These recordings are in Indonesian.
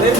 Antes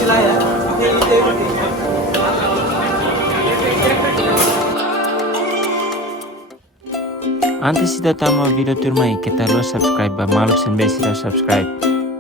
de tama video turmai kita lo subscribe ba maluk sen sudah subscribe.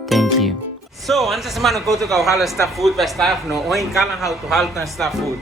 Thank you. So antes semana kau tu kau hal staff food ba staff no oin kalang how to hal tan staff food.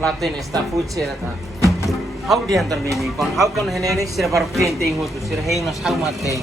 Laten staff food sira ta. How di antar mini kon how kon hene sira baru painting ho tu sira hengas how mate.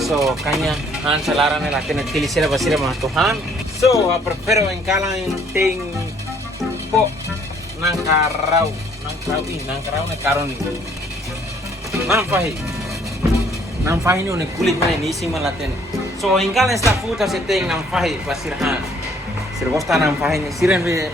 So kanya han salarane laten tili sira ba sira ma to han. So prefero en kalang ting po nang karau na karon ni. Nang fahi ni kulit mana ni sing malaten. So ingkala sta futa se teng nang fahi pasirhan. Sir bosta nang fahi ni siren be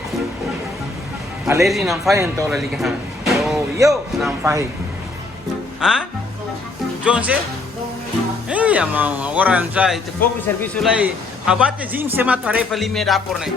alergi nang fahi entola ligahan. So yo nang fahi. Ha? Jonse? Eh ya mau orang sai te fokus serviço lai abate jim se mat pare pali me dapur nai.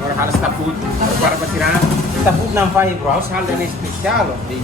Orang harus taput para pasirhan. Taput nang fahi bro, harus hal dan spesial loh di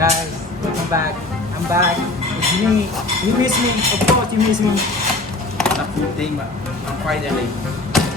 Guys, welcome back. I'm back. It's me. You miss me. Of course, you miss me. taput tema nang fahi dan lain.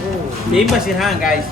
Oh, tema pasirhan guys.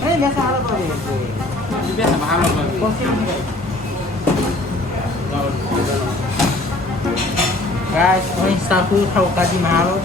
Biasa halo bro. Ini biasa mahal loh. Guys, orange tahu tahu kaji mahal.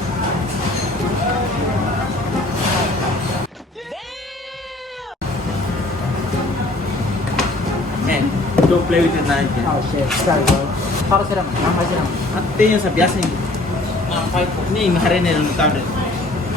Don't play with the knife. Oh shit, sorry bro. Para sila man, nampak sila man. Ate yung sa biasa ni. Nang fahi ko ni mahare ni lang tahu deh.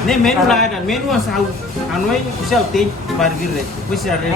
Ni menu lah dan menu asal anuai usah utin burger deh. Usah ada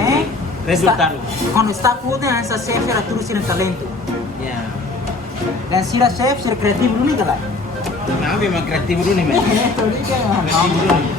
resultado. Quando está food essa chef era tudo sira talento. Ya. Dan sira chef sira kreatif dulu nih kalau. Nah, memang kreatif dulu nih, men. Itu dia kan. Kreatif dulu nih.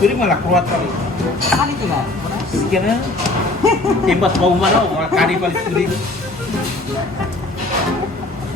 Turi malah kuat kali. Kali itu kan. Sekian tempat bau mana, kari paling turi.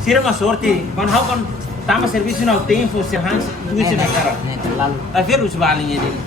Sira mas sorte, kan hau kan tama serviço não tem fosse hans tu isso na cara. Lalu. Tapi harus balinnya dia.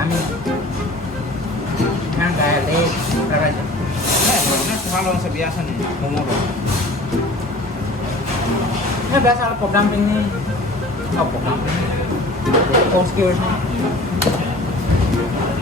Amin. Yang gaya deh. Karaja. Nah, halo sa biasa nih, ngomong. Ini biasa program ini. Oh, program. Course skills nih.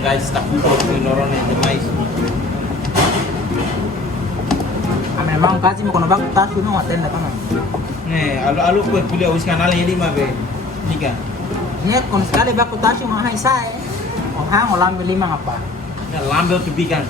Guys, tak pupuk tu noron ni demais. Memang kasih mau kono bang tas itu mau attend apa man? Nih, alu kau kuliah us kanal ini mah be. Nika. Ini kono sekali bang tas itu mahal saya. Oh, hang olam beli mah apa? Nah, lambe tu bigan.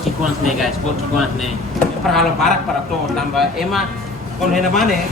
Kikuan nih guys, kikuan nih. Perhalo barak para to tambah ema kon hena mana?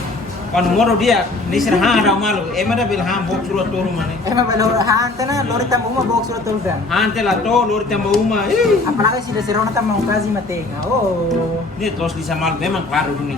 Kon moro dia ni serha ada malu. Ema dah bilham box surat turu mana? Emang belum hante na lori tamu mah box surat tuh dan. Hante la to lor tema uma. Apalagi si desirona tamu mau kasih mate. Oh. Ni terus di samal memang claro ni.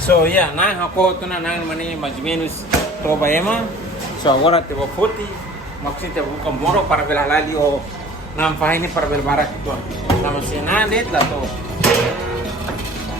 So ya, nah aku tu na nang mani mais menos toba ema. So agora te vou futi, maksudnya bukan moro para belalali o nampah ini para belbarak itu. Sama si nandet lah to.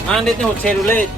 Nandet ni celulet.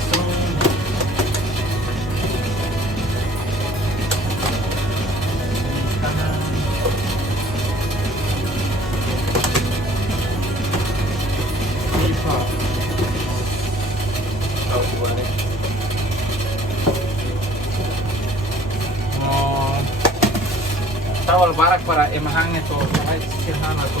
Tawal barak para emahangnya to, ay sirhana to.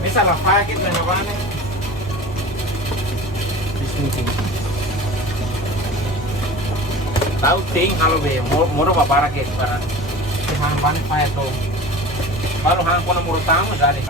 Misa la fakit na nabane. Dismuting. Tahu ting halo be, moro ba barak ke para sirhana bane pa to. Baru hang kono moro tama dali.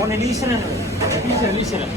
One listen.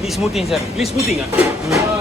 Dismuting sir. Lismuting ah?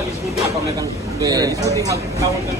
Lismuting apa metang? Lismuting kawan kan?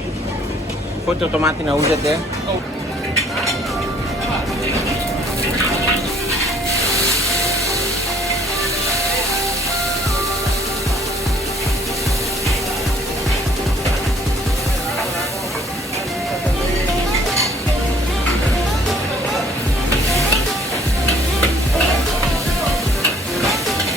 Foto tomate na ujet ya. Oh.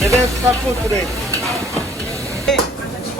The best staff food today.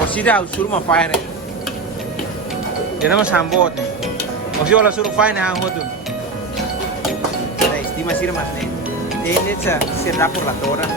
Osida surma fire. Tenemos hambote. Osi wala suru fine hang hotu. La estima sirve más ne. Tiene será por la tora.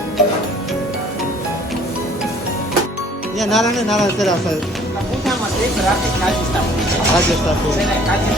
Yeah, naran sera sa. La puta más de grande calle está. Raja staff food. Será calle.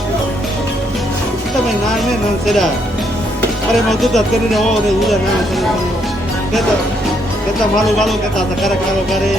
Ito may naran nan sera. Are mautuda tenu na ho ne hula na tenu. Keta malu keta takara kare.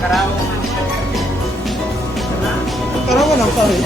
Carao. Karawa nam pare.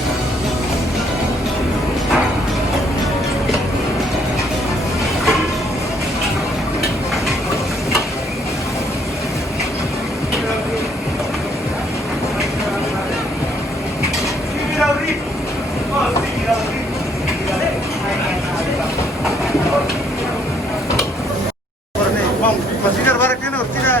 Masjid barak ni no, tidak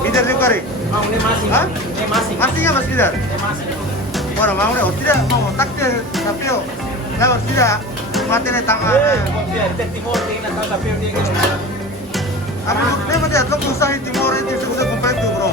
leader juga re. Hah? Masih ya masjid. Orang mau ni, tidak mau tak dia tapi oh, lewat tidak mati ni tangan. Apa ni macam tu usaha timur ini susah compare tu bro.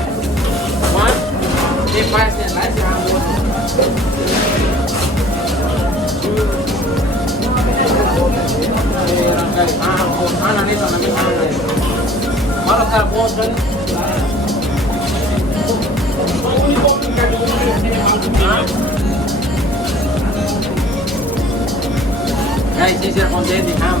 Guys, ini sirap konten ham.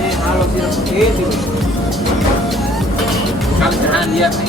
Ini halo sirap konten. Kali terhan dia nih.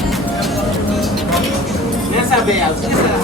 Ini sabe ya, sini sah.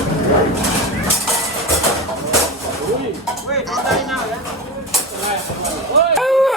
Wait, kontain now ya.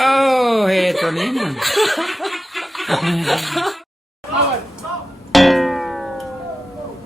Oh, eto nina.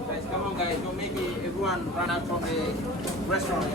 Guys, come on guys, don't make everyone run out from the restaurant.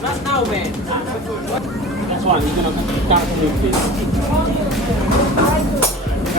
Not now, man. That's why you're gonna start new place.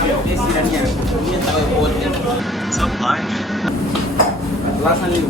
Ini sirapnya. Ini tahu buatnya. Supply. Last one.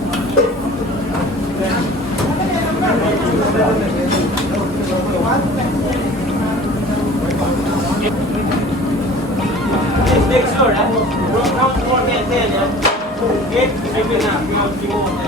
Make sure that don't more than 10, yeah? Okay? I will not. We have to go on that.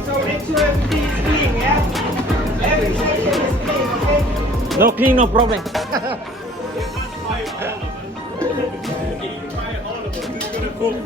So make sure everything is clean, yeah? Everything is clean, okay? No clean, no problem. Don't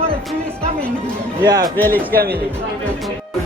worry, food is coming. Yeah, Felix coming.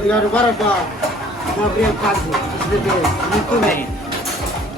Biar barak mau beri kazu. Itu nih.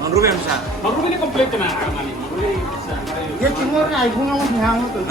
Ang Ruben sa. Mag-rubili kompleto na kamali. Mag-rubili sa. Ya timur na ibu ngomong hangot.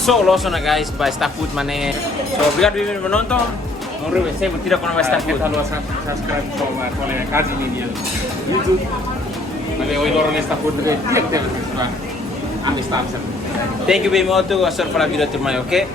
So, loso na guys, by staff food mane. So, biar bibir menonton. Ang Ruben, saya tidak kono by staff food. Kita luas subscribe con le casi ni dia. YouTube. Mali hoy loro nesta food re tiap tiap sa. Amistad sa. Thank you very much to watch for la video to my, okay?